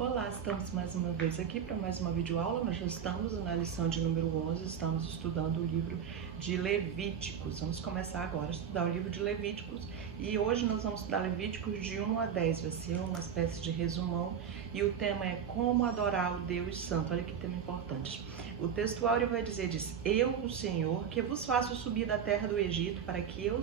Olá, estamos mais uma vez aqui para mais uma videoaula. Nós já estamos na lição de número 11, estamos estudando o livro de Levíticos. Vamos começar agora a estudar o livro de Levíticos e hoje nós vamos estudar Levíticos de 1 a 10, vai ser uma espécie de resumão e o tema é como adorar o Deus Santo. Olha que tema importante. O texto áureo vai dizer, eu, o Senhor, que vos faço subir da terra do Egito para que eu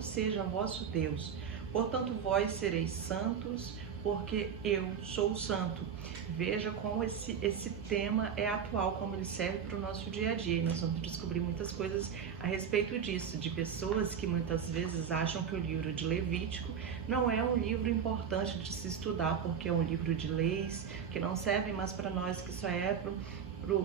seja vosso Deus. Portanto, vós sereis santos, porque eu sou santo. Veja como esse tema é atual, como ele serve para o nosso dia a dia. E nós vamos descobrir muitas coisas a respeito disso, de pessoas que muitas vezes acham que o livro de Levítico não é um livro importante de se estudar, porque é um livro de leis, que não serve mais para nós, que só é para o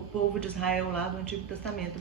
povo de Israel lá do Antigo Testamento.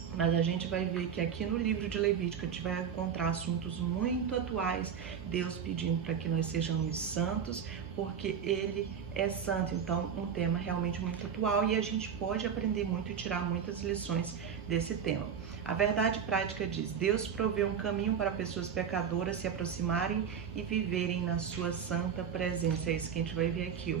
Mas a gente vai ver que aqui no livro de Levítico a gente vai encontrar assuntos muito atuais, Deus pedindo para que nós sejamos santos, porque Ele é santo. Então, um tema realmente muito atual e a gente pode aprender muito e tirar muitas lições desse tema. A verdade prática diz, Deus proveu um caminho para pessoas pecadoras se aproximarem e viverem na sua santa presença. É isso que a gente vai ver aqui. O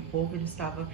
povo ele estava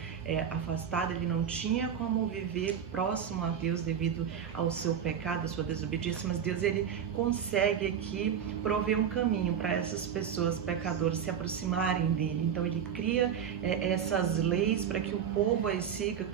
afastado, ele não tinha como viver próximo a Deus devido ao seu pecado, à sua desobediência, mas Deus ele consegue aqui prover um caminho para essas pessoas pecadoras se aproximarem dele. Então ele cria essas leis para que o povo as siga,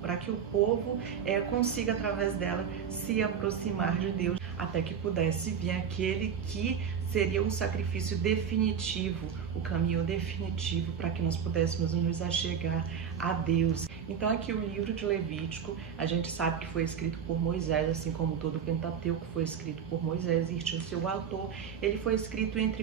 para que o povo consiga através dela se aproximar de Deus, até que pudesse vir aquele que seria o sacrifício definitivo, o caminho definitivo para que nós pudéssemos nos achegar a Deus. Então aqui o livro de Levítico, a gente sabe que foi escrito por Moisés, assim como todo o Pentateuco foi escrito por Moisés, e o seu autor, ele foi escrito entre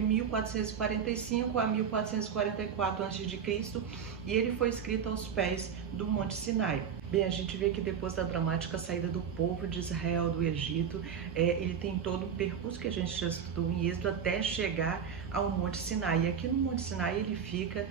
1445 a 1444 a.C. e ele foi escrito aos pés do Monte Sinai. Bem, a gente vê que depois da dramática saída do povo de Israel do Egito, ele tem todo o percurso que a gente já estudou em Êxodo até chegar ao Monte Sinai. E aqui no Monte Sinai ele fica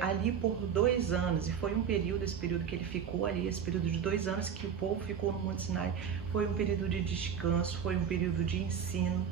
ali por 2 anos, e foi um período, esse período que ele ficou ali, esse período de 2 anos que o povo ficou no Monte Sinai, foi um período de descanso, foi um período de ensino,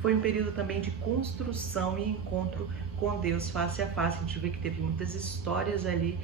foi um período também de construção e encontro com Deus face a face. A gente vê que teve muitas histórias ali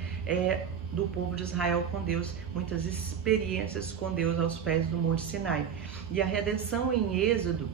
do povo de Israel com Deus, muitas experiências com Deus aos pés do Monte Sinai. E a redenção em Êxodo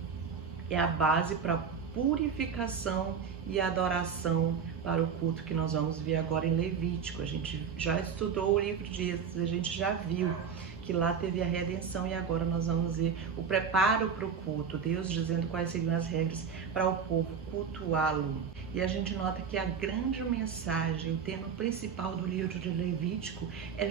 é a base para purificação e adoração para o culto que nós vamos ver agora em Levítico. A gente já estudou o livro de Êxodo, a gente já viu que lá teve a redenção e agora nós vamos ver o preparo para o culto, Deus dizendo quais seriam as regras para o povo cultuá-lo. E a gente nota que a grande mensagem, o tema principal do livro de Levítico é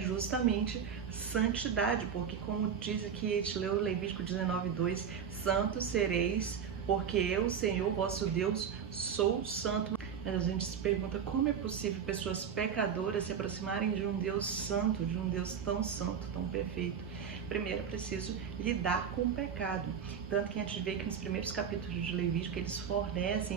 justamente santidade, porque como diz aqui, a gente leu Levítico 19:2, santos sereis, porque eu, Senhor, vosso Deus, sou santo. Mas a gente se pergunta como é possível pessoas pecadoras se aproximarem de um Deus santo, de um Deus tão santo, tão perfeito. Primeiro é preciso lidar com o pecado. Tanto que a gente vê que nos primeiros capítulos de Levítico eles fornecem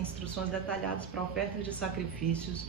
instruções detalhadas para ofertas de sacrifícios,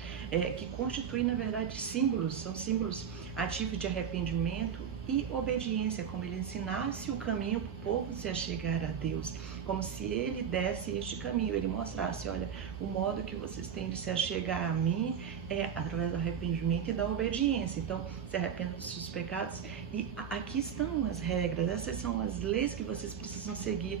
que constituem na verdade símbolos, são símbolos ativos de arrependimento e obediência, como ele ensinasse o caminho para o povo se achegar a Deus, como se ele desse este caminho, ele mostrasse, olha, o modo que vocês têm de se achegar a mim é através do arrependimento e da obediência. Então, se arrependam dos seus pecados e aqui estão as regras, essas são as leis que vocês precisam seguir,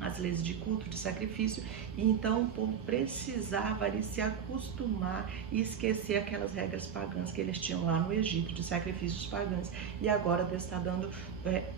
as leis de culto, de sacrifício, e então o povo precisava ali se acostumar e esquecer aquelas regras pagãs que eles tinham lá no Egito, de sacrifícios pagãos, e agora Deus está dando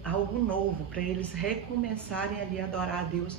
algo novo para eles recomeçarem ali a adorar a Deus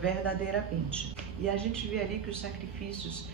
verdadeiramente. E a gente vê ali que os sacrifícios,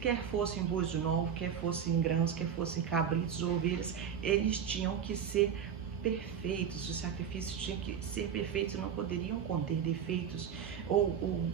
quer fossem bois de novo, quer fossem grãos, quer fossem cabritos ou ovelhas, eles tinham que ser perfeitos, os sacrifícios tinham que ser perfeitos, não poderiam conter defeitos ou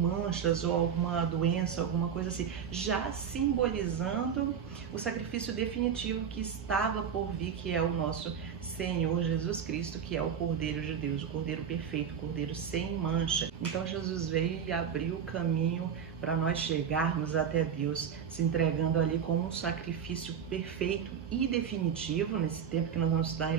manchas ou alguma doença, alguma coisa assim, já simbolizando o sacrifício definitivo que estava por vir, que é o nosso Senhor Jesus Cristo, que é o Cordeiro de Deus, o Cordeiro perfeito, o Cordeiro sem mancha. Então Jesus veio e abriu o caminho para nós chegarmos até Deus, se entregando ali como um sacrifício perfeito e definitivo. Nesse tempo que nós vamos estudar em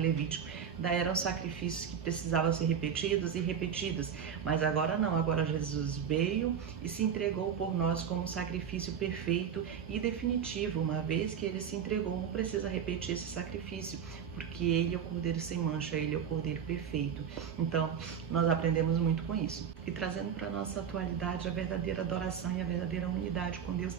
Levítico, daí eram sacrifícios que precisavam ser repetidos e repetidos, mas agora não, agora Jesus veio e se entregou por nós como um sacrifício perfeito e definitivo. Uma vez que ele se entregou, não precisa repetir esse sacrifício, porque ele é o Cordeiro sem mancha, ele é o Cordeiro perfeito. Então, nós aprendemos muito com isso. E trazendo para a nossa atualidade, a verdadeira adoração e a verdadeira unidade com Deus,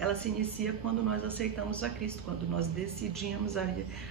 ela se inicia quando nós aceitamos a Cristo, quando nós decidimos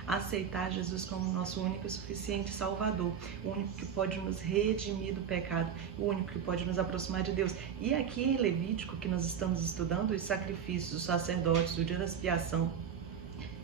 aceitar Jesus como nosso único e suficiente Salvador, o único que pode nos redimir do pecado, o único que pode nos aproximar de Deus. E aqui em Levítico, que nós estamos estudando, os sacrifícios, os sacerdotes, o dia da expiação,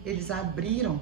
eles abriram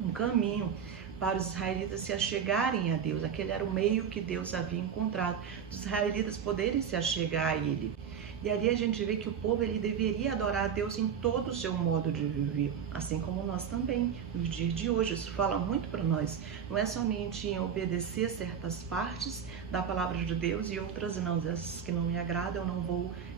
um caminho para os israelitas se achegarem a Deus. Aquele era o meio que Deus havia encontrado, dos israelitas poderem se achegar a Ele. E ali a gente vê que o povo ele deveria adorar a Deus em todo o seu modo de viver, assim como nós também, nos dias de hoje. Isso fala muito para nós. Não é somente em obedecer certas partes da palavra de Deus e outras não. Essas que não me agradam, eu não vou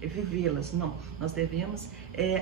vivê-las. Não, nós devemos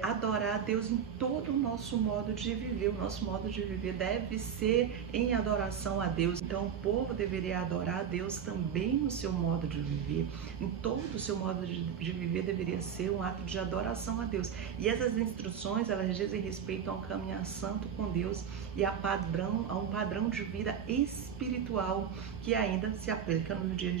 adorar a Deus em todo o nosso modo de viver. O nosso modo de viver deve ser em adoração a Deus. Então o povo deveria adorar a Deus também no seu modo de viver. Em todo o seu modo de viver deveria ser um ato de adoração a Deus. E essas instruções, elas dizem respeito a um caminhar santo com Deus e a um padrão de vida espiritual que ainda se aplica nos dias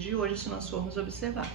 de hoje, se nós formos observar.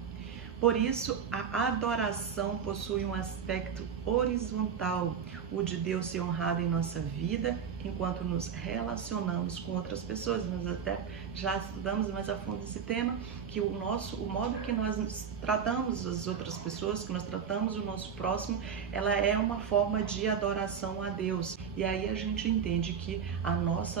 Por isso, a adoração possui um aspecto horizontal, o de Deus ser honrado em nossa vida, enquanto nos relacionamos com outras pessoas. Nós até já estudamos mais a fundo esse tema, que o modo que nós tratamos as outras pessoas, que nós tratamos o nosso próximo, ela é uma forma de adoração a Deus. E aí a gente entende que a nossa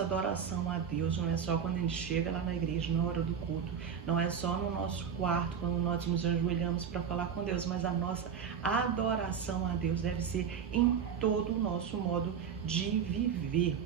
adoração a Deus não é só quando a gente chega lá na igreja, na hora do culto, não é só no nosso quarto, quando nós nos ajoelhamos para falar com Deus, mas a nossa adoração a Deus deve ser em todo o nosso modo de viver.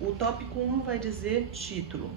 O tópico 1 vai dizer título.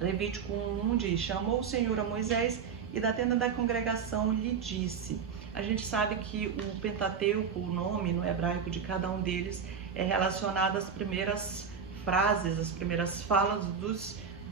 Levítico 1 diz: chamou o Senhor a Moisés e da tenda da congregação lhe disse. A gente sabe que o Pentateuco, o nome no hebraico de cada um deles, é relacionado às primeiras frases, às primeiras falas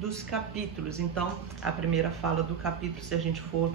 dos capítulos. Então, a primeira fala do capítulo, se a gente for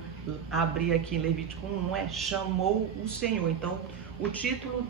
abrir aqui em Levítico 1, é chamou o Senhor. Então, o título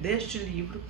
deste livro,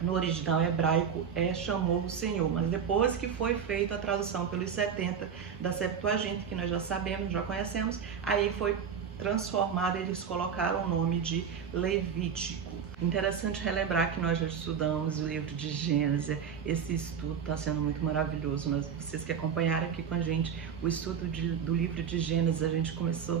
no original hebraico, chamou o Senhor, mas depois que foi feita a tradução pelos 70 da Septuaginta, que nós já sabemos, já conhecemos, aí foi transformado, eles colocaram o nome de Levítico. Interessante relembrar que nós já estudamos o livro de Gênesis. Esse estudo está sendo muito maravilhoso. Vocês que acompanharam aqui com a gente o estudo do livro de Gênesis, a gente começou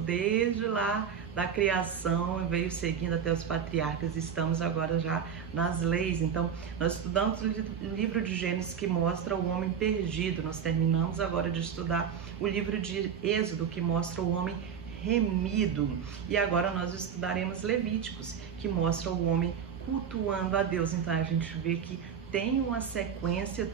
desde lá da criação e veio seguindo até os patriarcas. Estamos agora já nas leis. Então, nós estudamos o livro de Gênesis, que mostra o homem perdido. Nós terminamos agora de estudar o livro de Êxodo, que mostra o homem remido. E agora nós estudaremos Levíticos, que mostra o homem cultuando a Deus. Então a gente vê que tem uma sequência,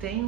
tem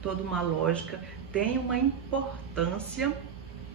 toda uma lógica, tem uma importância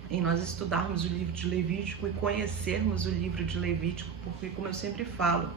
em nós estudarmos o livro de Levítico e conhecermos o livro de Levítico, porque, como eu sempre falo,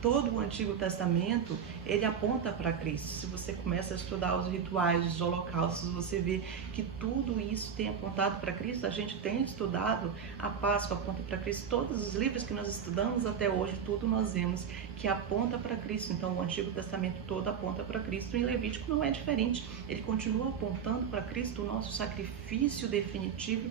todo o Antigo Testamento, ele aponta para Cristo. Se você começa a estudar os rituais, os holocaustos, você vê que tudo isso tem apontado para Cristo. A gente tem estudado a Páscoa, aponta para Cristo. Todos os livros que nós estudamos até hoje, tudo nós vemos que aponta para Cristo. Então, o Antigo Testamento todo aponta para Cristo, e Levítico não é diferente. Ele continua apontando para Cristo, o nosso sacrifício definitivo e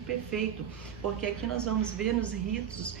perfeito. Porque aqui nós vamos ver nos ritos,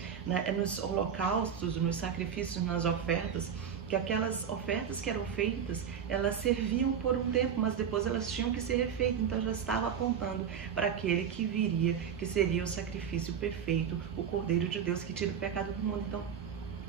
nos holocaustos, nos sacrifícios, nas ofertas, que aquelas ofertas que eram feitas, elas serviam por um tempo, mas depois elas tinham que ser refeitas. Então já estava apontando para aquele que viria, que seria o sacrifício perfeito, o Cordeiro de Deus que tira o pecado do mundo. Então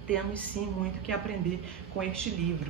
temos sim muito que aprender com este livro.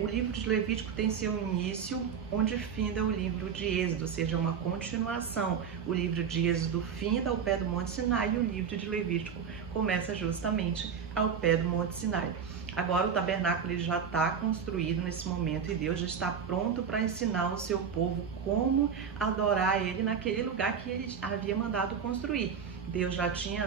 O livro de Levítico tem seu início onde finda o livro de Êxodo, ou seja, uma continuação. O livro de Êxodo finda ao pé do Monte Sinai, e o livro de Levítico começa justamente ao pé do Monte Sinai. Agora o tabernáculo ele já está construído nesse momento, e Deus já está pronto para ensinar o seu povo como adorar Ele naquele lugar que Ele havia mandado construir. Deus já tinha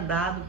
dado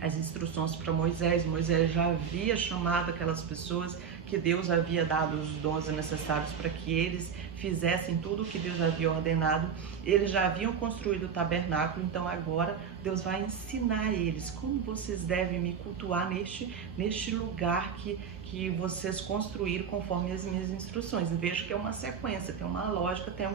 as instruções para Moisés. Moisés já havia chamado aquelas pessoas que Deus havia dado os dons necessários para que eles fizessem tudo o que Deus havia ordenado. Eles já haviam construído o tabernáculo, então agora Deus vai ensinar eles como vocês devem me cultuar neste lugar que vocês construíram conforme as minhas instruções. E veja que é uma sequência, tem uma lógica, tem um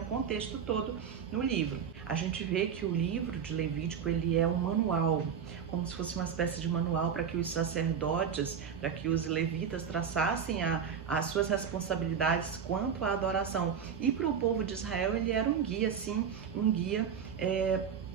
contexto todo no livro. A gente vê que o livro de Levítico, ele é um manual, como se fosse uma espécie de manual para que os sacerdotes, para que os levitas traçassem as suas responsabilidades quanto à adoração. E para o povo de Israel ele era um guia, sim, um guia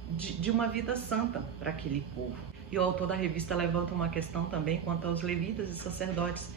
de uma vida santa para aquele povo. E o autor da revista levanta uma questão também quanto aos levitas e sacerdotes,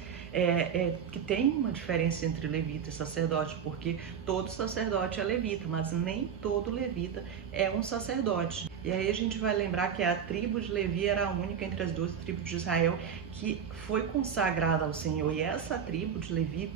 que tem uma diferença entre levita e sacerdote, porque todo sacerdote é levita, mas nem todo levita é um sacerdote. E aí a gente vai lembrar que a tribo de Levi era a única entre as duas tribos de Israel que foi consagrada ao Senhor. E essa tribo de Levi,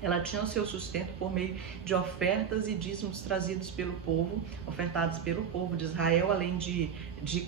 ela tinha o seu sustento por meio de ofertas e dízimos trazidos pelo povo, ofertados pelo povo de Israel, além de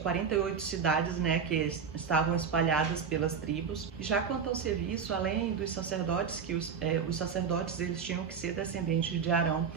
48 cidades, né, que estavam espalhadas pelas tribos. E já quanto ao serviço, além dos sacerdotes, que os sacerdotes eles tinham que ser descendentes de Arão,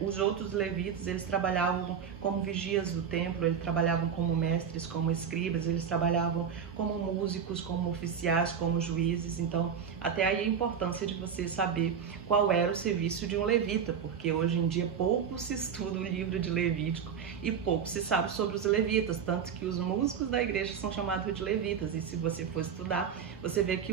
os outros levitas, eles trabalhavam como vigias do templo, eles trabalhavam como mestres, como escribas, eles trabalhavam como músicos, como oficiais, como juízes. Então, até aí a importância de você saber qual era o serviço de um levita, porque hoje em dia pouco se estuda o livro de Levítico e pouco se sabe sobre os levitas, tanto que os músicos da igreja são chamados de levitas. E se você for estudar, você vê que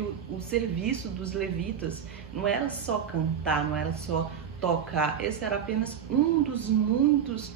o serviço dos levitas não era só cantar, não era só tocar. Esse era apenas um dos muitos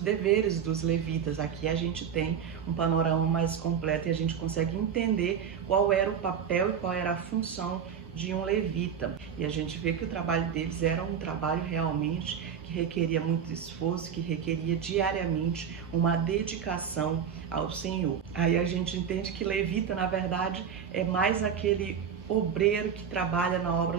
deveres dos levitas. Aqui a gente tem um panorama mais completo e a gente consegue entender qual era o papel e qual era a função de um levita. E a gente vê que o trabalho deles era um trabalho realmente que requeria muito esforço, que requeria diariamente uma dedicação ao Senhor. Aí a gente entende que levita, na verdade, é mais aquele obreiro que trabalha na obra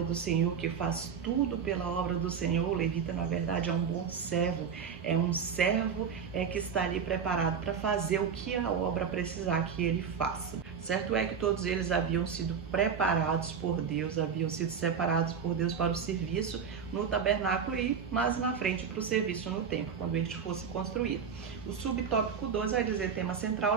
do Senhor, que faz tudo pela obra do Senhor. O levita, na verdade, é um bom servo, é um servo que está ali preparado para fazer o que a obra precisar que ele faça. Certo é que todos eles haviam sido preparados por Deus, haviam sido separados por Deus para o serviço no tabernáculo e mais na frente para o serviço no templo, quando este fosse construído. O subtópico 2 vai dizer tema central,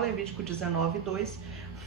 Levítico 19:2,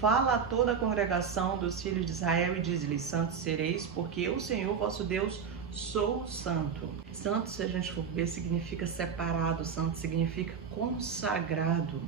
fala a toda a congregação dos filhos de Israel e diz-lhes: santos sereis, porque eu, Senhor vosso Deus, sou santo. Santo, se a gente for ver, significa separado, santo significa consagrado.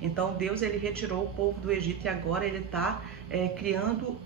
Então Deus, ele retirou o povo do Egito e agora ele está criando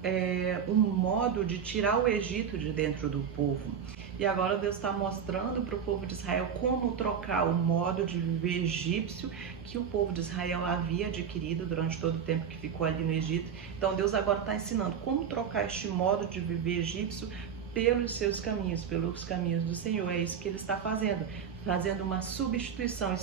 um modo de tirar o Egito de dentro do povo. E agora Deus está mostrando para o povo de Israel como trocar o modo de viver egípcio que o povo de Israel havia adquirido durante todo o tempo que ficou ali no Egito. Então Deus agora está ensinando como trocar este modo de viver egípcio pelos seus caminhos, pelos caminhos do Senhor. É isso que ele está fazendo uma substituição.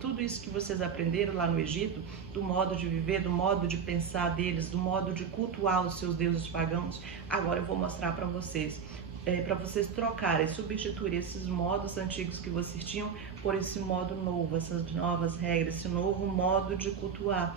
Tudo isso que vocês aprenderam lá no Egito, do modo de viver, do modo de pensar deles, do modo de cultuar os seus deuses pagãos, agora eu vou mostrar para vocês trocarem, substituir esses modos antigos que vocês tinham por esse modo novo, essas novas regras, esse novo modo de cultuar,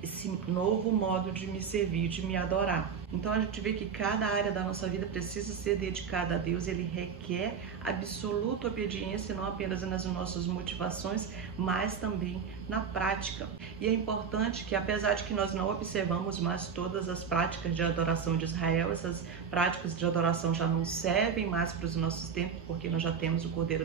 esse novo modo de me servir, de me adorar. Então a gente vê que cada área da nossa vida precisa ser dedicada a Deus. Ele requer absoluta obediência, não apenas nas nossas motivações, mas também na prática. E é importante que, apesar de que nós não observamos mais todas as práticas de adoração de Israel, essas práticas de adoração já não servem mais para os nossos tempos, porque nós já temos o Cordeiro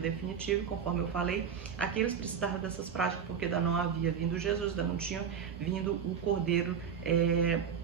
definitivo, conforme eu falei. Aqueles precisavam dessas práticas porque ainda não havia vindo Jesus, ainda não tinha vindo o Cordeiro,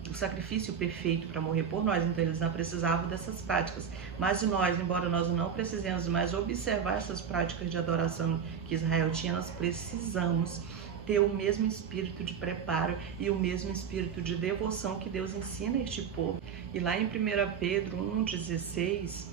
o sacrifício perfeito para morrer por nós, então eles não precisavam dessas práticas. Mas nós, embora nós não precisemos mais observar essas práticas de adoração que Israel tinha, nós precisamos ter o mesmo espírito de preparo e o mesmo espírito de devoção que Deus ensina a este povo. E lá em 1 Pedro 1,16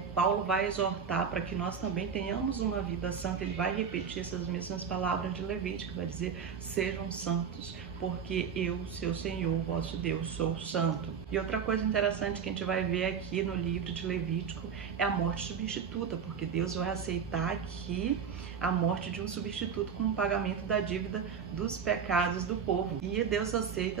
Paulo vai exortar para que nós também tenhamos uma vida santa. Ele vai repetir essas mesmas palavras de Levítico, vai dizer: sejam santos, porque eu, seu Senhor, vosso Deus, sou santo. E outra coisa interessante que a gente vai ver aqui no livro de Levítico é a morte substituta, porque Deus vai aceitar aqui a morte de um substituto como pagamento da dívida dos pecados do povo. E Deus aceita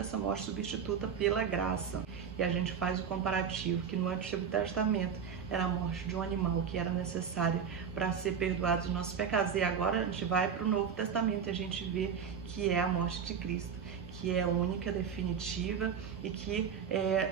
essa morte substituta pela graça. E a gente faz o comparativo que no Antigo Testamento era a morte de um animal que era necessária para ser perdoados os nossos pecados. E agora a gente vai para o Novo Testamento e a gente vê que é a morte de Cristo, que é única, definitiva e que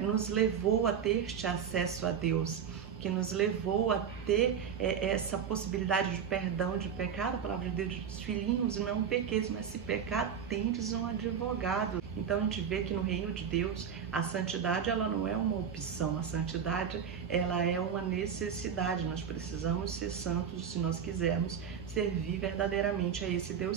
nos levou a ter este acesso a Deus, que nos levou a ter essa possibilidade de perdão de pecado. A palavra de Deus diz: filhinhos, não pequeis, mas se pecar, tendes um advogado. Então a gente vê que no reino de Deus a santidade ela não é uma opção, a santidade ela é uma necessidade. Nós precisamos ser santos se nós quisermos servir verdadeiramente a esse Deus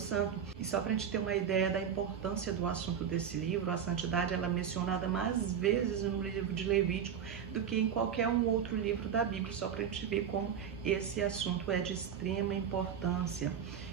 santo. E só para a gente ter uma ideia da importância do assunto desse livro, a santidade ela é mencionada mais vezes no livro de Levítico do que em qualquer um outro livro da Bíblia, só para a gente ver como esse assunto é de extrema importância.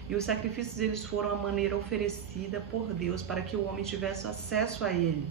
E os sacrifícios eles foram a maneira oferecida por Deus para que o homem tivesse acesso a ele.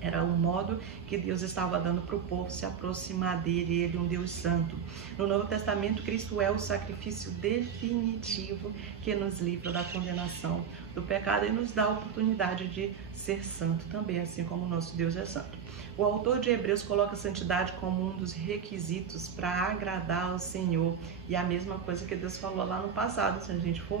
Era o modo que Deus estava dando para o povo se aproximar dele, ele um Deus santo. No Novo Testamento, Cristo é o sacrifício definitivo que nos livra da condenação do pecado e nos dá a oportunidade de ser santo também, assim como o nosso Deus é santo. O autor de Hebreus coloca a santidade como um dos requisitos para agradar ao Senhor. E a mesma coisa que Deus falou lá no passado, se a gente for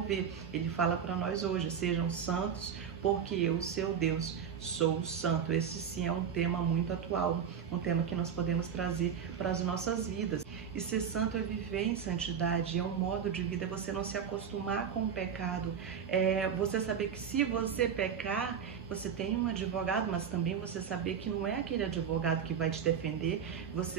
ver, ele fala para nós hoje: sejam santos, porque eu, seu Deus, sou santo. Esse sim é um tema muito atual, um tema que nós podemos trazer para as nossas vidas. E ser santo é viver em santidade, é um modo de vida, é você não se acostumar com o pecado, é você saber que se você pecar, você tem um advogado, mas também você saber que não é aquele advogado que vai te defender, você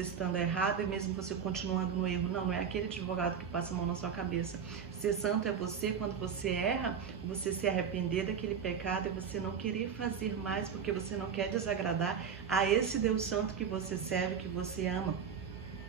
estando errado e mesmo você continuando no erro, não é aquele advogado que passa a mão na sua cabeça. Ser santo é você, quando você erra, você se arrepender daquele pecado e você não querer fazer mais porque você não quer desagradar a esse Deus santo que você serve, que você ama.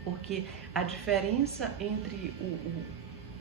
Porque a diferença entre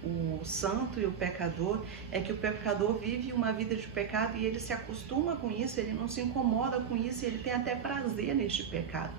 o santo e o pecador é que o pecador vive uma vida de pecado e ele se acostuma com isso, ele não se incomoda com isso, ele tem até prazer neste pecado.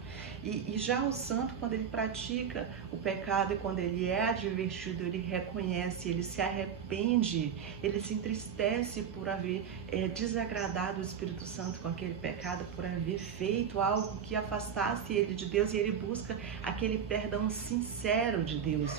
E já o santo, quando ele pratica o pecado e quando ele é advertido, ele reconhece, ele se arrepende, ele se entristece por haver desagradado o Espírito Santo com aquele pecado, por haver feito algo que afastasse ele de Deus, e ele busca aquele perdão sincero de Deus.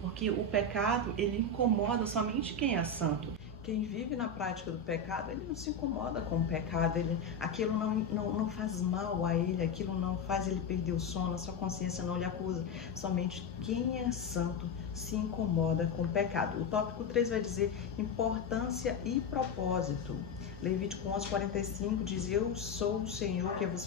Porque o pecado, ele incomoda somente quem é santo. Quem vive na prática do pecado, ele não se incomoda com o pecado, aquilo não faz mal a ele, aquilo não faz ele perder o sono, a sua consciência não lhe acusa. Somente quem é santo se incomoda com o pecado. O tópico 3 vai dizer importância e propósito. Levítico 11:45 diz: eu sou o Senhor que vos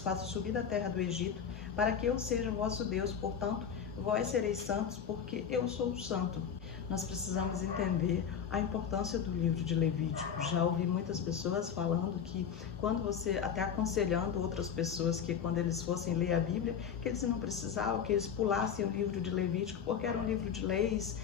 faço subir da terra do Egito, para que eu seja o vosso Deus, portanto, vós sereis santos, porque eu sou santo. Nós precisamos entender a importância do livro de Levítico. Já ouvi muitas pessoas falando que quando você, até aconselhando outras pessoas que quando eles fossem ler a Bíblia, que eles não precisavam, que eles pulassem o livro de Levítico, porque era um livro de leis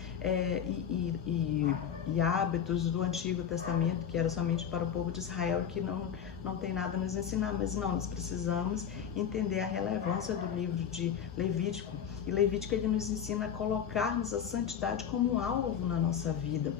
e hábitos do Antigo Testamento, que era somente para o povo de Israel, que não tem nada a nos ensinar. Mas não, nós precisamos entender a relevância do livro de Levítico. E Levítico ele nos ensina a colocarmos a santidade como alvo na nossa vida.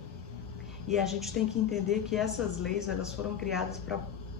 E a gente tem que entender que essas leis elas foram criadas para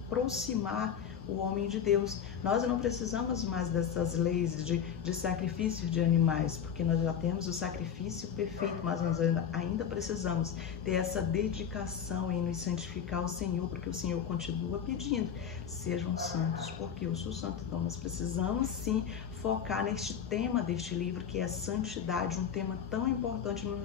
aproximar o homem de Deus. Nós não precisamos mais dessas leis de sacrifício de animais, porque nós já temos o sacrifício perfeito, mas nós ainda precisamos ter essa dedicação em nos santificar ao Senhor, porque o Senhor continua pedindo: sejam santos, porque eu sou santo. Então nós precisamos sim focar neste tema deste livro, que é a santidade, um tema tão importante nos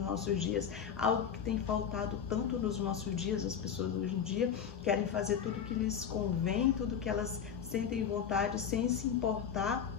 nossos dias, algo que tem faltado tanto nos nossos dias. As pessoas hoje em dia querem fazer tudo o que lhes convém, tudo que elas sentem vontade, sem se importar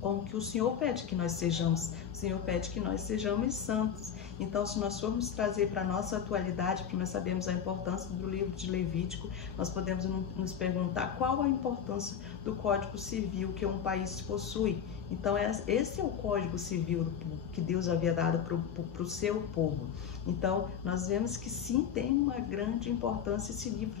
como que o Senhor pede que nós sejamos. O Senhor pede que nós sejamos santos. Então, se nós formos trazer para a nossa atualidade, porque nós sabemos a importância do livro de Levítico, nós podemos nos perguntar qual a importância do Código Civil que um país possui. Então, esse é o Código Civil que Deus havia dado para o seu povo. Então, nós vemos que sim, tem uma grande importância esse livro.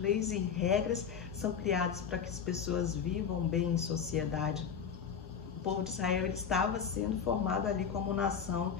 Leis e regras são criadas para que as pessoas vivam bem em sociedade. O povo de Israel ele estava sendo formado ali como nação.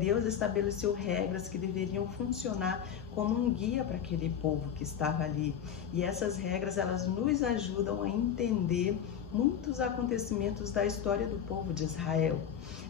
Deus estabeleceu regras que deveriam funcionar como um guia para aquele povo que estava ali. E essas regras, elas nos ajudam a entender muitos acontecimentos da história do povo de Israel.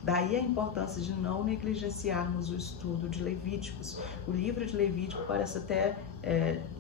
Daí a importância de não negligenciarmos o estudo de Levíticos. O livro de Levítico parece até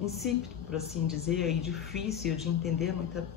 insípido, por assim dizer, e difícil de entender.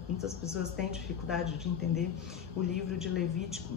Muitas pessoas têm dificuldade de entender o livro de Levítico.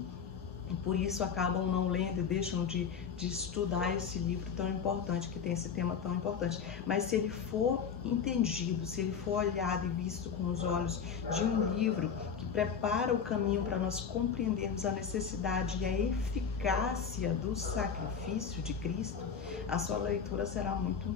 E por isso acabam não lendo e deixam de estudar esse livro tão importante, que tem esse tema tão importante. Mas se ele for entendido, se ele for olhado e visto com os olhos de um livro que prepara o caminho para nós compreendermos a necessidade e a eficácia do sacrifício de Cristo, a sua leitura será muito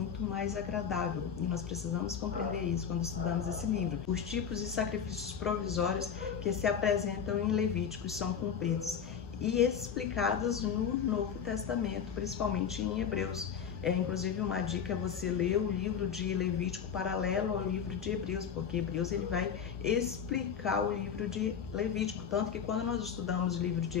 mais agradável. E nós precisamos compreender isso quando estudamos esse livro. Os tipos de sacrifícios provisórios que se apresentam em Levíticos são cumpridos e explicados no Novo Testamento, principalmente em Hebreus. Inclusive uma dica é você ler o livro de Levítico paralelo ao livro de Hebreus, porque Hebreus ele vai explicar o livro de Levítico, tanto que quando nós estudamos o livro de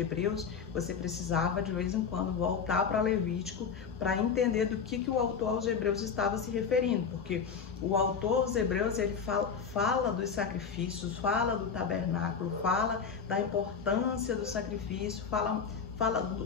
Hebreus, você precisava de vez em quando voltar para Levítico para entender do que o autor aos Hebreus estava se referindo, porque o autor aos Hebreus ele fala dos sacrifícios, fala do tabernáculo, fala da importância do sacrifício, fala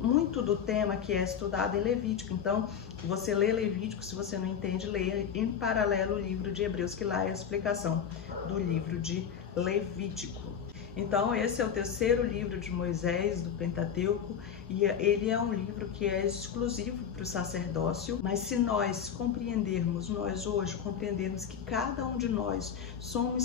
muito do tema que é estudado em Levítico. Então, você lê Levítico, se você não entende, leia em paralelo o livro de Hebreus, que lá é a explicação do livro de Levítico. Então, esse é o terceiro livro de Moisés, do Pentateuco, e ele é um livro que é exclusivo para o sacerdócio, mas se nós compreendermos, nós hoje compreendermos que cada um de nós somos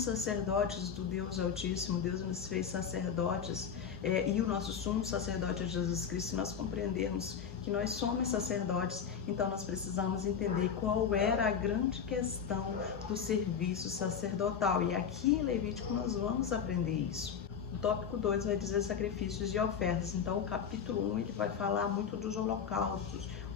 sacerdotes do Deus Altíssimo, Deus nos fez sacerdotes, e o nosso sumo sacerdote é Jesus Cristo, se nós compreendermos que nós somos sacerdotes, então nós precisamos entender qual era a grande questão do serviço sacerdotal. E aqui em Levítico nós vamos aprender isso. O tópico 2 vai dizer sacrifícios e ofertas. Então o capítulo 1 ele vai falar muito dos holocaustos.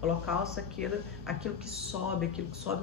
Holocausto é aquilo que sobe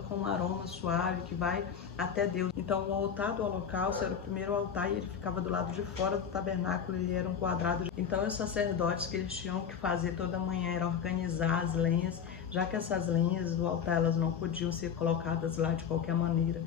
com um aroma suave, que vai até Deus. Então o altar do holocausto era o primeiro altar e ele ficava do lado de fora do tabernáculo, ele era um quadrado. Então os sacerdotes que eles tinham que fazer toda manhã era organizar as lenhas, já que essas lenhas do altar elas não podiam ser colocadas lá de qualquer maneira,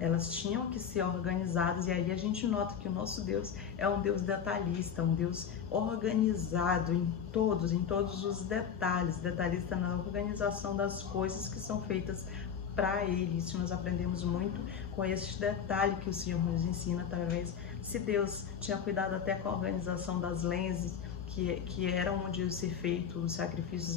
elas tinham que ser organizadas. E aí a gente nota que o nosso Deus é um Deus detalhista, um Deus organizado em todos os detalhes, detalhista na organização das coisas que são feitas para Ele. Isso nós aprendemos muito com esse detalhe que o Senhor nos ensina através. Se Deus tinha cuidado até com a organização das lenhas, que era onde ia ser feito os sacrifícios,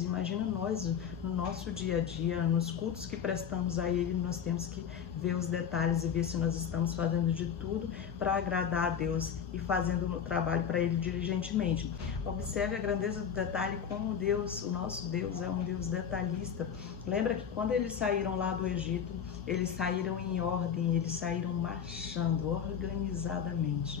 imagina nós, no nosso dia a dia, nos cultos que prestamos a Ele, nós temos que ver os detalhes e ver se nós estamos fazendo de tudo para agradar a Deus e fazendo o trabalho para Ele diligentemente. Observe a grandeza do detalhe, como Deus, o nosso Deus é um Deus detalhista. Lembra que quando eles saíram lá do Egito, eles saíram em ordem, eles saíram marchando organizadamente.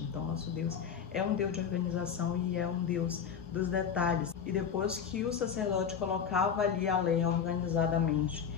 Então nosso Deus é um Deus de organização e é um Deus dos detalhes. E depois que o sacerdote colocava ali a lenha organizadamente,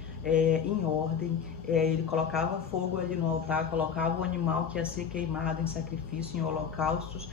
em ordem, ele colocava fogo ali no altar, colocava o animal que ia ser queimado em sacrifício, em holocausto,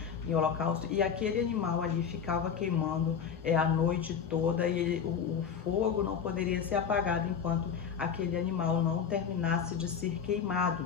e aquele animal ali ficava queimando a noite toda, e o fogo não poderia ser apagado enquanto aquele animal não terminasse de ser queimado.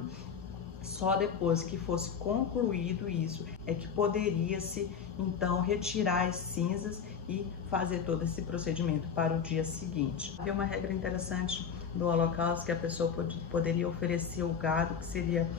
Só depois que fosse concluído isso é que poderia-se então retirar as cinzas e fazer todo esse procedimento para o dia seguinte. Havia uma regra interessante do holocausto, que a pessoa poderia oferecer o gado, que seria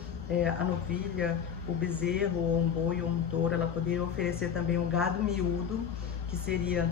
a novilha, o bezerro, ou um boi, ou um touro. Ela poderia oferecer também um gado miúdo, que seria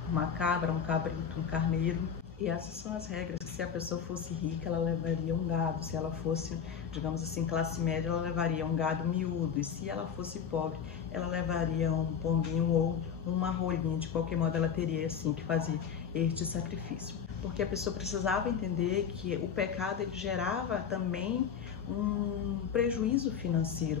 uma cabra, um cabrito, um carneiro. E essas são as regras. Se a pessoa fosse rica, ela levaria um gado. Se ela fosse, digamos assim, classe média, ela levaria um gado miúdo. E se ela fosse pobre, ela levaria um pombinho ou uma rolinha. De qualquer modo, ela teria, assim, que fazer este sacrifício. Porque a pessoa precisava entender que o pecado, ele gerava também um prejuízo financeiro,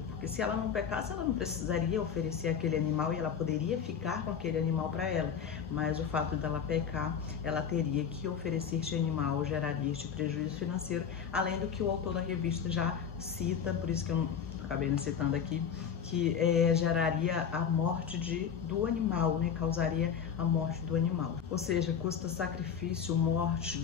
porque se ela não pecasse, ela não precisaria oferecer aquele animal e ela poderia ficar com aquele animal para ela, mas o fato dela pecar, ela teria que oferecer este animal, geraria este prejuízo financeiro, além do que o autor da revista já cita, por isso que eu não acabei não citando aqui, que geraria a morte do animal, né? Causaria a morte do animal. Ou seja, custa sacrifício, morte,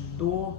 dor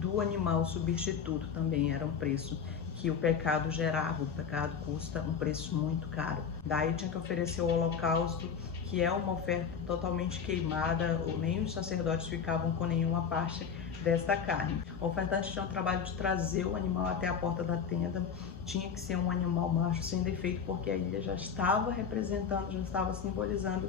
do animal substituto também era um preço que o pecado gerava. O pecado custa um preço muito caro. Daí tinha que oferecer o holocausto, que é uma oferta totalmente queimada, ou nem os sacerdotes ficavam com nenhuma parte dessa carne. O ofertante tinha o trabalho de trazer o animal até a porta da tenda, tinha que ser um animal macho sem defeito, porque aí ele já estava representando, já estava simbolizando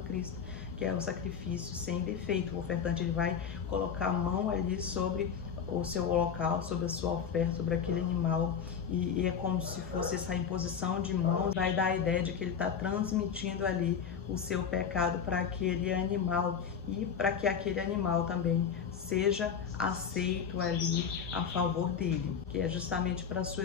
Cristo, que é o sacrifício sem defeito. O ofertante ele vai colocar a mão ali sobre o seu holocausto, sobre a sua oferta, sobre aquele animal, e é como se fosse essa imposição de mãos, vai dar a ideia de que ele está transmitindo ali o seu pecado para aquele animal e para que aquele animal também seja aceito ali a favor dele, que é justamente para a sua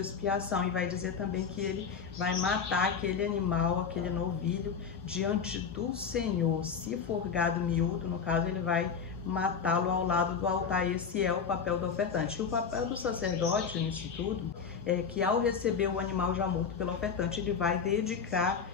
expiação. E vai dizer também que ele vai matar aquele animal, aquele novilho, diante do Senhor. Se for gado miúdo, no caso, ele vai matá-lo ao lado do altar. Esse é o papel do ofertante. E o papel do sacerdote nisso tudo é que, ao receber o animal já morto pelo ofertante, ele vai dedicar,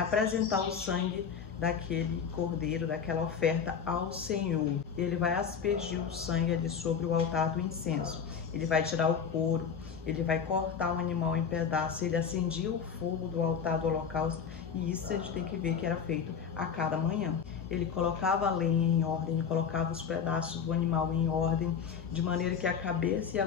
apresentar o sangue daquele cordeiro, daquela oferta ao Senhor. Ele vai aspergir o sangue ali sobre o altar do incenso. Ele vai tirar o couro, ele vai cortar o animal em pedaços, ele acendia o fogo do altar do holocausto, e isso a gente tem que ver que era feito a cada manhã. Ele colocava a lenha em ordem, ele colocava os pedaços do animal em ordem, de maneira que a cabeça e a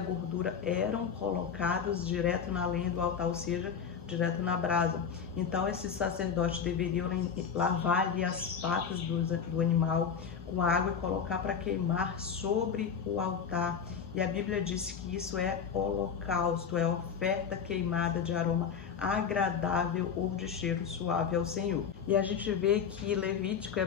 gordura eram colocados direto na lenha do altar, ou seja, direto na brasa. Então esses sacerdotes deveriam lavar ali as patas do animal com água e colocar para queimar sobre o altar. E a Bíblia diz que isso é holocausto, é oferta queimada de aroma agradável ou de cheiro suave ao Senhor. E a gente vê que Levítico é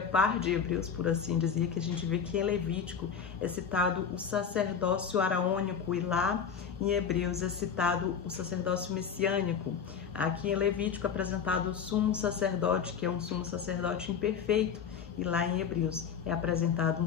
par de Hebreus, por assim dizer, que a gente vê que em Levítico é citado o sacerdócio araônico e lá em Hebreus é citado o sacerdócio messiânico. Aqui em Levítico é apresentado o sumo sacerdote, que é um sumo sacerdote imperfeito, e lá em Hebreus é apresentado um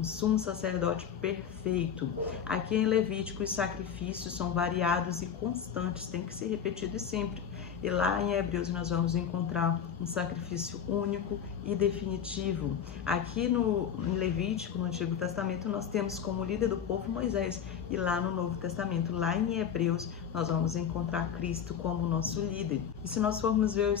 sumo sacerdote perfeito. Aqui em Levítico os sacrifícios são variados e constantes, tem que ser repetido sempre. E lá em Hebreus nós vamos encontrar um sacrifício único e definitivo. Aqui em Levítico, no Antigo Testamento, nós temos como líder do povo Moisés. E lá no Novo Testamento, lá em Hebreus, nós vamos encontrar Cristo como nosso líder. E se nós formos ver os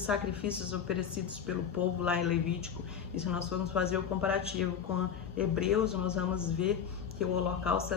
sacrifícios oferecidos pelo povo lá em Levítico, e se nós formos fazer o comparativo com Hebreus, nós vamos ver que o holocausto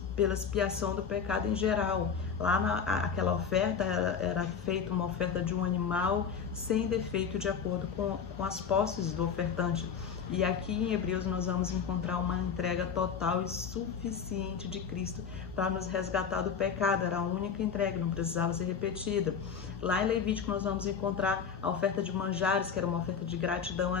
pela expiação do pecado em geral. Lá aquela oferta era feita uma oferta de um animal sem defeito, de acordo com as posses do ofertante. E aqui em Hebreus nós vamos encontrar uma entrega total e suficiente de Cristo para nos resgatar do pecado. Era a única entrega, não precisava ser repetida. Lá em Levítico nós vamos encontrar a oferta de manjares, que era uma oferta de gratidão a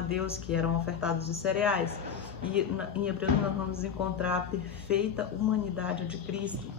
Deus, que eram ofertados de cereais. E em Hebreus nós vamos encontrar a perfeita humanidade de Cristo.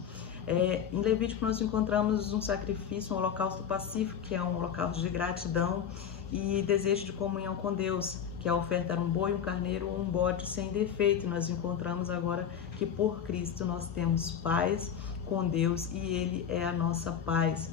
Em Levítico nós encontramos um sacrifício, um holocausto pacífico, que é um holocausto de gratidão e desejo de comunhão com Deus, que a oferta era um boi, um carneiro ou um bode sem defeito. Nós encontramos agora que por Cristo nós temos paz com Deus e Ele é a nossa paz.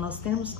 Nós temos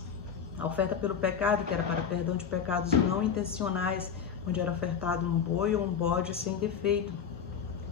a oferta pelo pecado, que era para perdão de pecados não intencionais, onde era ofertado um boi ou um bode sem defeito.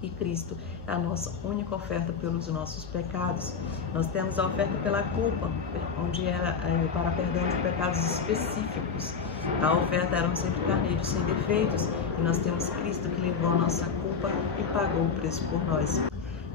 E Cristo é a nossa única oferta pelos nossos pecados. Nós temos a oferta pela culpa, onde era para perdão de pecados específicos. A oferta eram sempre carneiros sem defeitos, e nós temos Cristo que levou a nossa culpa e pagou o preço por nós.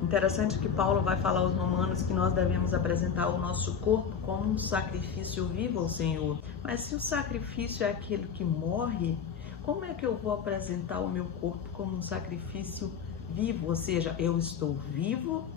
Interessante que Paulo vai falar aos romanos que nós devemos apresentar o nosso corpo como um sacrifício vivo ao Senhor. Mas se o sacrifício é aquele que morre, como é que eu vou apresentar o meu corpo como um sacrifício vivo, ou seja, eu estou vivo,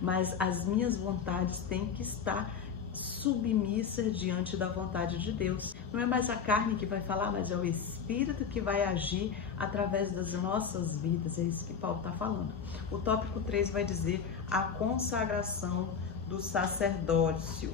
mas as minhas vontades têm que estar submissas diante da vontade de Deus. Não é mais a carne que vai falar, mas é o Espírito que vai agir através das nossas vidas. É isso que Paulo está falando. O tópico 3 vai dizer a consagração do sacerdócio.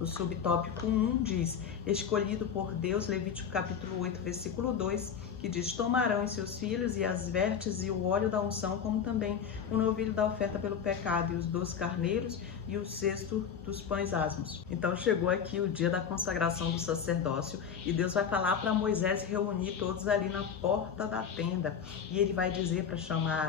O subtópico 1 diz, escolhido por Deus, Levítico capítulo 8, versículo 2, que diz, tomarão em seus filhos e as vertes e o óleo da unção, como também o novilho da oferta pelo pecado, e os 2 carneiros e o cesto dos pães asmos. Então chegou aqui o dia da consagração do sacerdócio, e Deus vai falar para Moisés reunir todos ali na porta da tenda, e ele vai dizer para chamar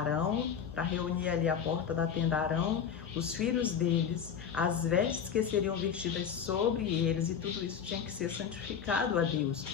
Arão, para reunir ali a porta da tenda Arão, os filhos deles, as vestes que seriam vestidas sobre eles, e tudo isso tinha que ser santificado a Deus.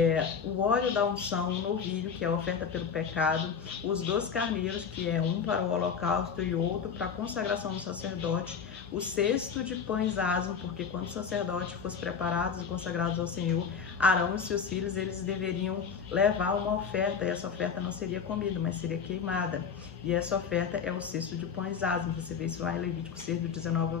O óleo da unção, o novilho, que é a oferta pelo pecado, os 2 carneiros, que é um para o holocausto e outro para a consagração do sacerdote, o cesto de pães asmos, porque quando o sacerdote fosse preparados e consagrados ao Senhor, Arão e seus filhos, eles deveriam levar uma oferta, e essa oferta não seria comida, mas seria queimada. E essa oferta é o cesto de pães asmos, você vê isso lá em Levítico 6, do 19 ao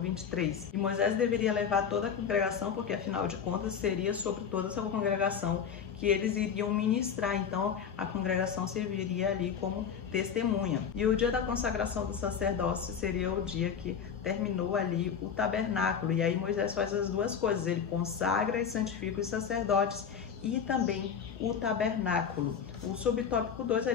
23. E Moisés deveria levar toda a congregação, porque afinal de contas seria sobre toda essa congregação que eles iriam ministrar, então a congregação serviria ali como testemunha. E o dia da consagração do sacerdócio seria o dia que terminou ali o tabernáculo, e aí Moisés faz as 2 coisas, ele consagra e santifica os sacerdotes e também o tabernáculo. O subtópico 2 vai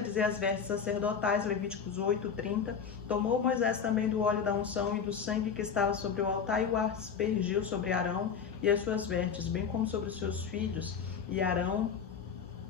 dizer as vestes sacerdotais, Levíticos 8, 30. Tomou Moisés também do óleo da unção e do sangue que estava sobre o altar e o aspergiu sobre Arão e as suas vestes, bem como sobre os seus filhos, e Arão,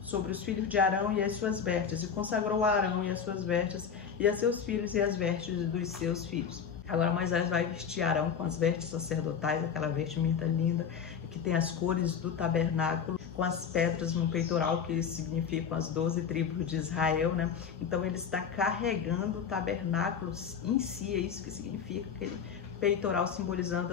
sobre os filhos de Arão e as suas vestes, e consagrou a Arão e as suas vestes, e a seus filhos e as vestes dos seus filhos. Agora Moisés vai vestir Arão com as vestes sacerdotais, aquela vestimenta linda, que tem as cores do tabernáculo, com as pedras no peitoral, que significam as 12 tribos de Israel, né? Então ele está carregando o tabernáculo em si, é isso que significa aquele peitoral simbolizando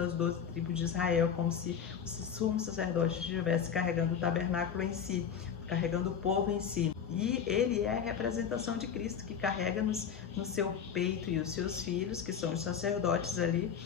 as 12 tribos de Israel, como se o sumo sacerdote estivesse carregando o tabernáculo em si, carregando o povo em si. E ele é a representação de Cristo, que carrega no seu peito, e os seus filhos, que são os sacerdotes ali,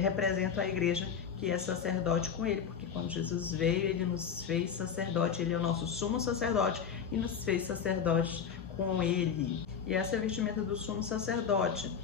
representam a igreja, que é sacerdote com ele, porque quando Jesus veio, ele nos fez sacerdote, ele é o nosso sumo sacerdote e nos fez sacerdote com ele. E essa é a vestimenta do sumo sacerdote,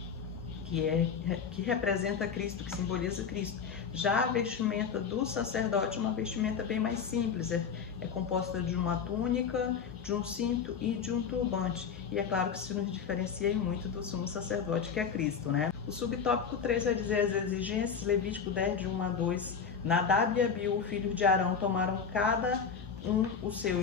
que representa Cristo, que simboliza Cristo. Já a vestimenta do sacerdote é uma vestimenta bem mais simples, é composta de uma túnica, de um cinto e de um turbante. E é claro que isso nos diferencia muito do sumo sacerdote, que é Cristo, né? O subtópico 3 vai dizer as exigências, Levítico 10, de 1 a 2. Nadab e Abiú, filhos de Arão, tomaram cada um o seu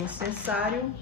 incensário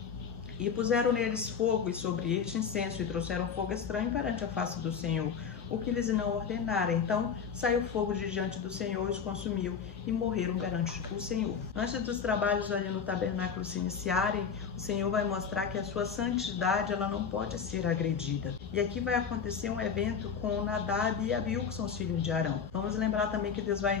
e puseram neles fogo, e sobre este incenso, e trouxeram fogo estranho perante a face do Senhor, o que lhes não ordenarem. Então saiu fogo de diante do Senhor, os consumiu, e morreram perante o Senhor. Antes dos trabalhos ali no tabernáculo se iniciarem, o Senhor vai mostrar que a sua santidade ela não pode ser agredida. E aqui vai acontecer um evento com Nadab e Abiú, que são os filhos de Arão. Vamos lembrar também que Deus vai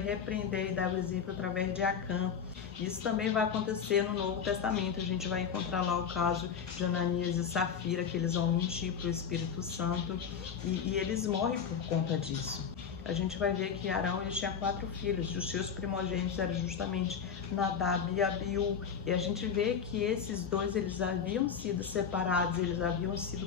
repreender e dar o exemplo através de Acã. Isso também vai acontecer no Novo Testamento. A gente vai encontrar lá o caso de Ananias e Safira, que eles vão mentir para o Espírito Santo, e eles morrem por conta disso. A gente vai ver que Arão ele tinha 4 filhos, e os seus primogênitos eram justamente Nadab e Abiú. E a gente vê que esses 2 eles haviam sido separados, eles haviam sido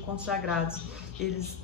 consagrados, eles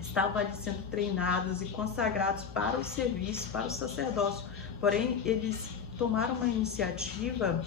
estavam ali sendo treinados e consagrados para o serviço, para o sacerdócio. Porém, eles tomaram uma iniciativa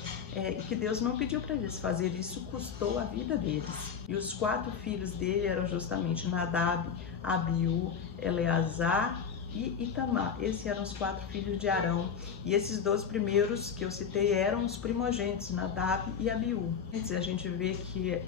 que Deus não pediu para eles fazer, isso custou a vida deles. E os 4 filhos dele eram justamente Nadab, Abiú, Eleazar e Itamar. Esses eram os 4 filhos de Arão. E esses 2 primeiros que eu citei eram os primogênitos, Nadab e Abiú. A gente vê que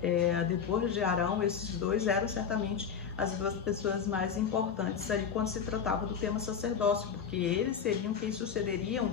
depois de Arão, esses 2 eram certamente as 2 pessoas mais importantes ali quando se tratava do tema sacerdócio, porque eles seriam quem sucederiam,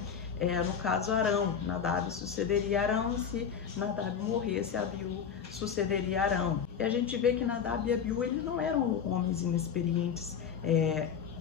no caso Arão. Nadab sucederia Arão, e se Nadab morresse, Abiú sucederia Arão. E a gente vê que Nadab e Abiú eles não eram homens inexperientes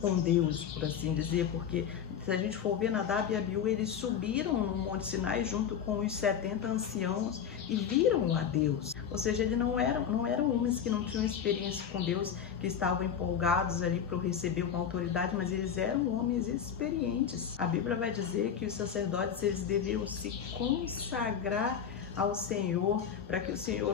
com Deus, por assim dizer, porque se a gente for ver, Nadab e Abiú, eles subiram no Monte Sinai junto com os 70 anciãos e viram a Deus. Ou seja, eles não eram homens que não tinham experiência com Deus, que estavam empolgados ali para receber uma autoridade, mas eles eram homens experientes. A Bíblia vai dizer que os sacerdotes, eles deviam se consagrar ao Senhor, para que o Senhor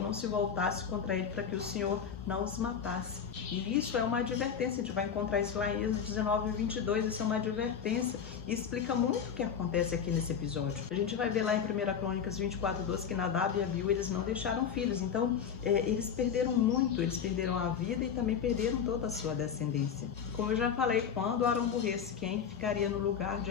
não se voltasse contra ele, para que o Senhor não os matasse. E isso é uma advertência, a gente vai encontrar isso lá em Êxodo 19:22, isso é uma advertência e explica muito o que acontece aqui nesse episódio. A gente vai ver lá em 1 Crônicas 24:12 que Nadab e Abiú, eles não deixaram filhos, então eles perderam muito, eles perderam a vida e também perderam toda a sua descendência. Como eu já falei, quando Arão morresse, quem ficaria no lugar de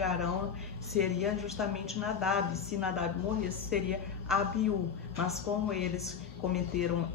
Arão seria justamente Nadab. Se Nadab morresse, seria Abiú, mas como eles cometeram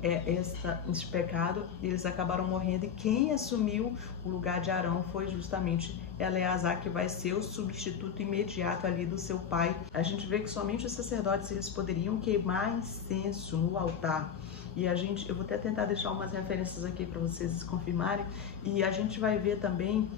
este pecado, eles acabaram morrendo, e quem assumiu o lugar de Arão foi justamente Eleazar, que vai ser o substituto imediato ali do seu pai. A gente vê que somente os sacerdotes eles poderiam queimar incenso no altar. E eu vou até tentar deixar umas referências aqui para vocês confirmarem, e a gente vai ver também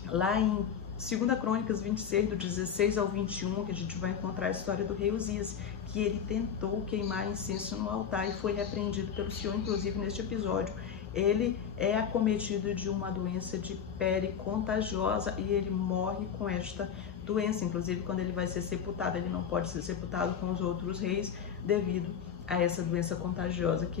lá em 2 Crônicas 26, do 16 ao 21, que a gente vai encontrar a história do rei Uzias, que ele tentou queimar incenso no altar e foi repreendido pelo Senhor. Inclusive neste episódio ele é acometido de uma doença de pele contagiosa e ele morre com esta doença. Inclusive quando ele vai ser sepultado, ele não pode ser sepultado com os outros reis devido a essa doença contagiosa que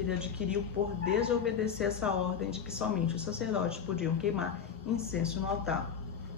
ele adquiriu por desobedecer essa ordem de que somente os sacerdotes podiam queimar incenso no altar.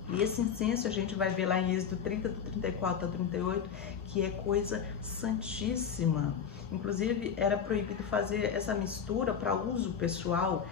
E esse incenso a gente vai ver lá em Êxodo 30, do 34 a 38, que é coisa santíssima. Inclusive, era proibido fazer essa mistura para uso pessoal.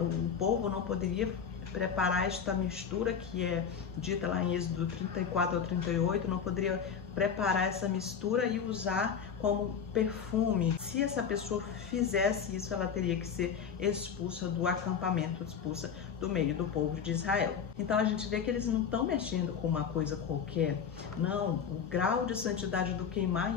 O povo não poderia preparar esta mistura, que é dita lá em Êxodo 34 ao 38, não poderia preparar essa mistura e usar como perfume. Se essa pessoa fizesse isso, ela teria que ser expulsa do acampamento, expulsa do meio do povo de Israel. Então a gente vê que eles não estão mexendo com uma coisa qualquer. Não, o grau de santidade do queimar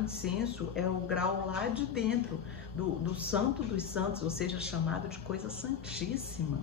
incenso é o grau lá de dentro, do santo dos santos, ou seja, chamado de coisa santíssima.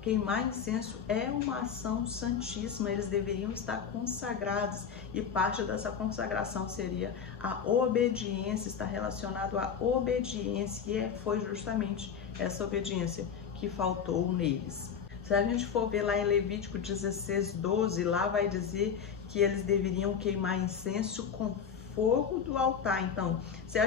Queimar incenso é uma ação santíssima, eles deveriam estar consagrados e parte dessa consagração seria a obediência, está relacionado à obediência e foi justamente essa obediência que faltou neles. Se a gente for ver lá em Levítico 16:12, lá vai dizer que eles deveriam queimar incenso com fogo do altar. Então, se a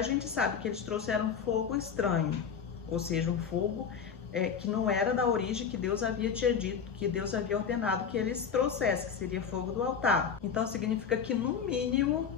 gente sabe que eles trouxeram fogo estranho, ou seja, um fogo que não era da origem que Deus havia dito, que Deus havia ordenado que eles trouxessem, que seria fogo do altar. Então significa que no mínimo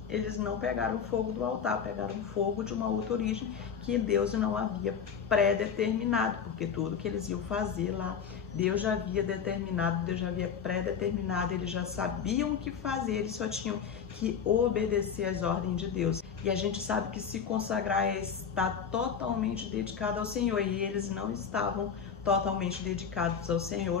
eles não pegaram fogo do altar, pegaram fogo de uma outra origem que Deus não havia pré-determinado, porque tudo que eles iam fazer lá, Deus já havia determinado, Deus já havia pré-determinado, eles já sabiam o que fazer, eles só tinham que obedecer às ordens de Deus. E a gente sabe que se consagrar é estar totalmente dedicado ao Senhor, e eles não estavam totalmente dedicados ao Senhor,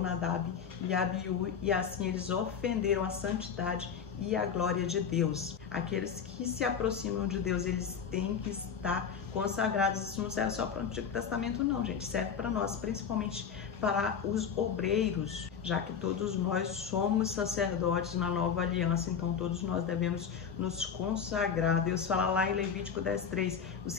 Nadab e Abiú, e assim eles ofenderam a santidade e a glória de Deus. Aqueles que se aproximam de Deus, eles têm que estar consagrados. Isso não serve só para o Antigo Testamento não, gente, serve para nós, principalmente para os obreiros, já que todos nós somos sacerdotes na nova aliança, então todos nós devemos nos consagrar. Deus fala lá em Levítico 10:3, os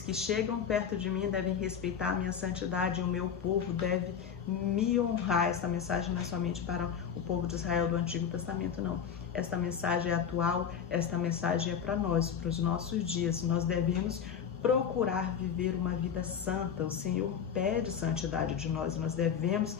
que chegam perto de mim devem respeitar a minha santidade, e o meu povo deve me honrar. Essa mensagem não é somente para o povo de Israel do Antigo Testamento, não. Esta mensagem é atual, esta mensagem é para nós, para os nossos dias. Nós devemos procurar viver uma vida santa. O Senhor pede santidade de nós, nós devemos.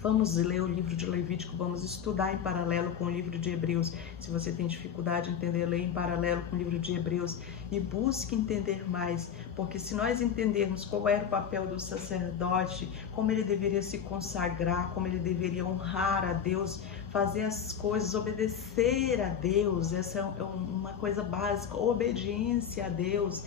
Vamos ler o livro de Levítico, vamos estudar em paralelo com o livro de Hebreus. Se você tem dificuldade em entender, leia em paralelo com o livro de Hebreus e busque entender mais, porque se nós entendermos qual era o papel do sacerdote, como ele deveria se consagrar, como ele deveria honrar a Deus, fazer as coisas, obedecer a Deus, essa é uma coisa básica, obediência a Deus,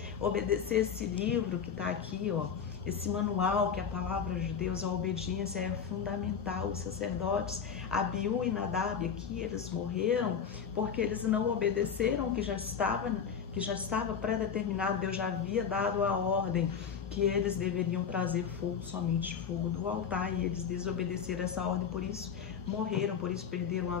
obedecer esse livro que está aqui, ó. Esse manual que é a palavra de Deus, a obediência é fundamental. Os sacerdotes Abiú e Nadab aqui, eles morreram porque eles não obedeceram o que já estava pré-determinado. Deus já havia dado a ordem que eles deveriam trazer fogo, somente fogo do altar, e eles desobedeceram essa ordem. Por isso morreram, por isso perderam a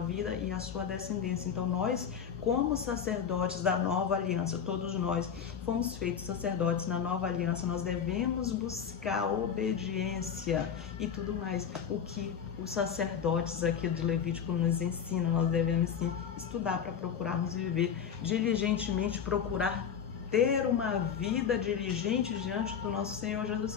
vida e a sua descendência. Então nós, como sacerdotes da nova aliança, todos nós fomos feitos sacerdotes na nova aliança, nós devemos buscar obediência e tudo mais. O que os sacerdotes aqui de Levítico nos ensinam, nós devemos sim estudar para procurarmos viver diligentemente, procurar ter uma vida diligente diante do nosso Senhor Jesus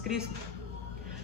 Cristo.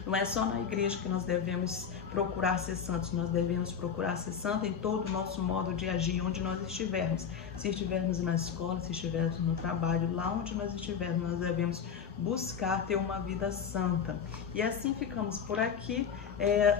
Não é só na igreja que nós devemos procurar ser santos, nós devemos procurar ser santos em todo o nosso modo de agir, onde nós estivermos. Se estivermos na escola, se estivermos no trabalho, lá onde nós estivermos, nós devemos buscar ter uma vida santa. E assim ficamos por aqui.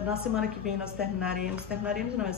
Na semana que vem nós terminaremos não,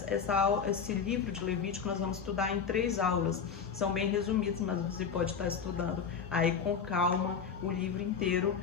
esse livro de Levítico nós vamos estudar em 3 aulas. São bem resumidos, mas você pode estar estudando aí com calma o livro inteiro,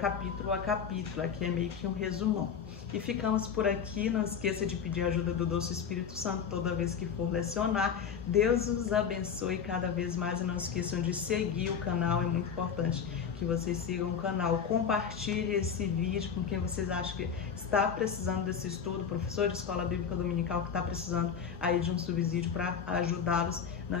capítulo a capítulo. Aqui é meio que um resumão. E ficamos por aqui. Não esqueça de pedir a ajuda do Doce Espírito Santo toda vez que for lecionar. Deus os abençoe cada vez mais e não esqueçam de seguir o canal, é muito importante que vocês sigam o canal. Compartilhe esse vídeo com quem vocês acham que está precisando desse estudo, professor de escola bíblica dominical que está precisando aí de um subsídio para ajudá-los. Não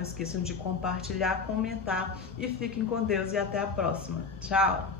esqueçam de compartilhar, comentar e fiquem com Deus e até a próxima. Tchau!